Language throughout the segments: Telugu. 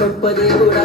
గొప్ప దేవుడా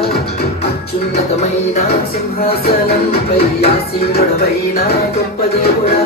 అత్యున్నతమైన సింహాసనంపై ఆసీనుడవైన గొప్ప దేవుడా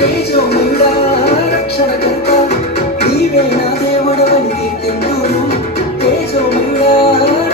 తేజోమయుడా రక్షణకర్త నీవే నా దేవుడవని కీర్తింతును తేజోమయుడా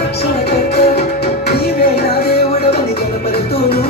రక్షణకర్త నీవే నా దేవుడవని కనపరుతును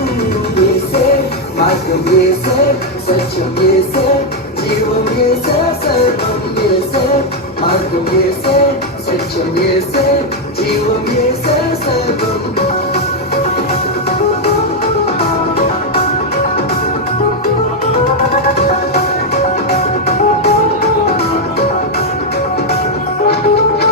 యేసే మార్గం యేసే సత్యం యేసే జీవం యేసే సర్వం యేసే మార్గం యేసే సత్యం యేసే జీవం యేసే సర్వం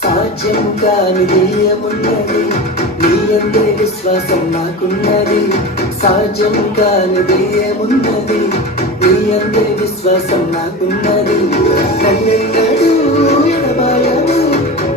సాధ్యం కానిది ఏమున్నది నీ అందే విశ్వాసం నాకున్నది సాధ్యం కానిది ఏమున్నది నీ అందే విశ్వాసం నాకున్నది నన్నెన్నడూ ఎడబాయవు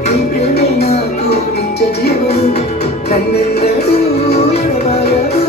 నీ ప్రేమే నాకు నిత్య జీవము నన్నెన్నడూ ఎడబాయవు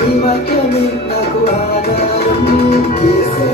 నీ వాక్యమే నాకు ఆధారం యేసే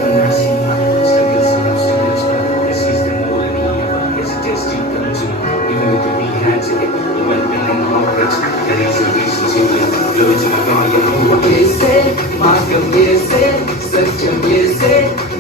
యేసే మార్గం యేసే సత్యం యేసే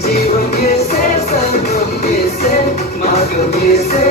జీవం యేసే సర్వం యేసే మార్గం యేసే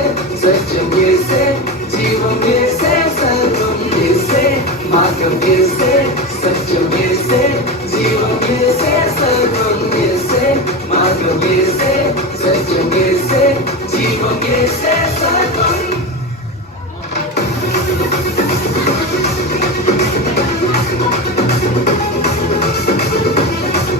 సత్యం యేసే జీవం యేసే సర్వం యేసే మార్గం యేసే సత్యం యేసే